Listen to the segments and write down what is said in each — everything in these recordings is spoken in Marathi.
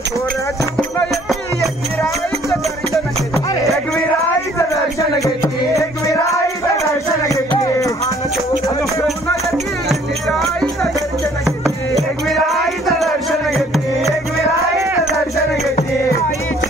थोर चुकून येती एक विराईचं दर्शन घेती एक विराईचं दर्शन घेती एक विराईचं दर्शन घेती लहान थोर चुकून येती एक विराईचं दर्शन घेती एक विराईचं दर्शन घेती एक विराईचं दर्शन घेती आईची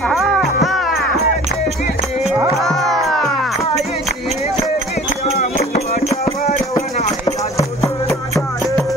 आईची देवीच्या मुखवटावर वनाईला सोसणागार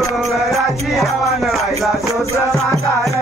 डोंगराची हवा नळायला सोसणागार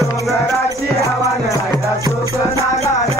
डोंगराची हवा नळायला सोसणागार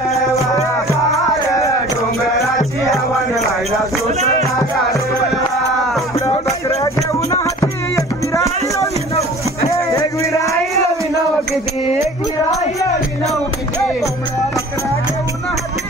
डोंगराची हवा नळायला सोसणागार बकऱ्या घेऊन हाती एक विराईला विनव एक विराईला विनव किती एक विराईला विनव किती बकऱ्या घेऊन हाती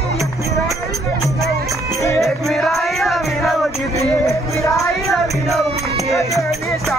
एक विराईला विनव किती एक विराईला विनव किती देवीचा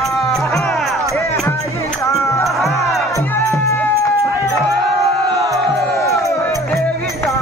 हे आईचा देवीचा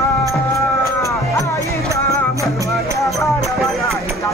आईचा मनवाच्या बाळाला आईला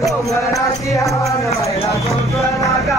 डोंगराची हवा नळायला सोसणागार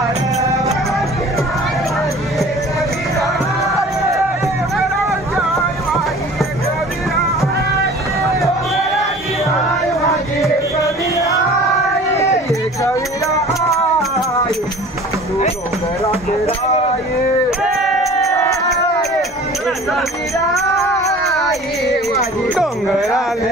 डोंगराले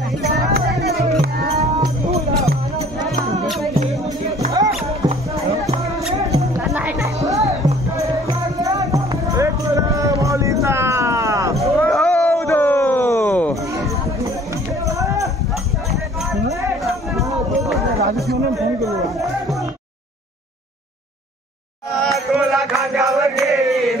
तोला खांद्यावर घेईन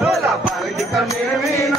तोला पालखीत मिळवीन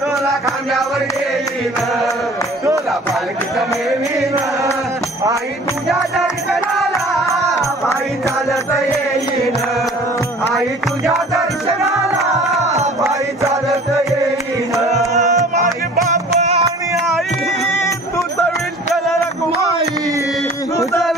तोला खांद्यावर घेईन तोला पालखीत मिळवीन आई तुझ्या दर्शनाला आई चालत येईन आई तुझ्या दर्शनाला आई चालत येईन माझे बाप आणि आई तुझं विठ्ठल रखुमाई तुझं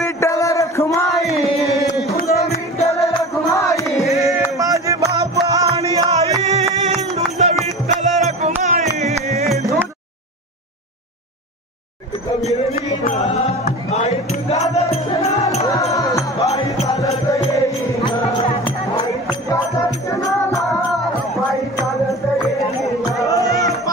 विठ्ठल रखुमाई माझे बाप आणि आई तुझं विठ्ठल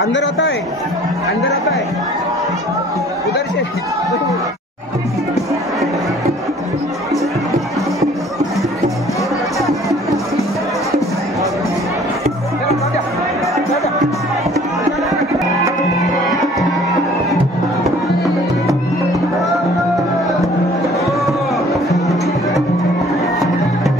अंदर आता है, अंदर आता है, उधर से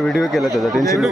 व्हिडिओ केला त्याचा टेन्शन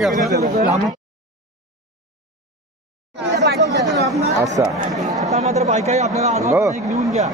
असा आता मात्र बायकाही आपल्याला आवाज लिहून घ्या.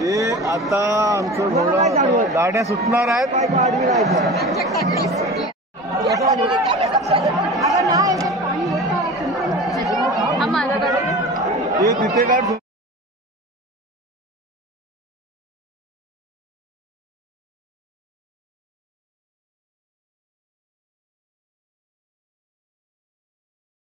ते आता आमचं घोडा गाड्या सुटणार आहेत. ते तिथे गाड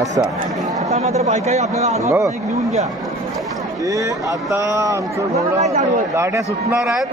असा आता मात्र बायकाही आपल्याला आवाज लिहून घ्या. ते आता आमचं घोडा गाड्या सुटणार आहेत.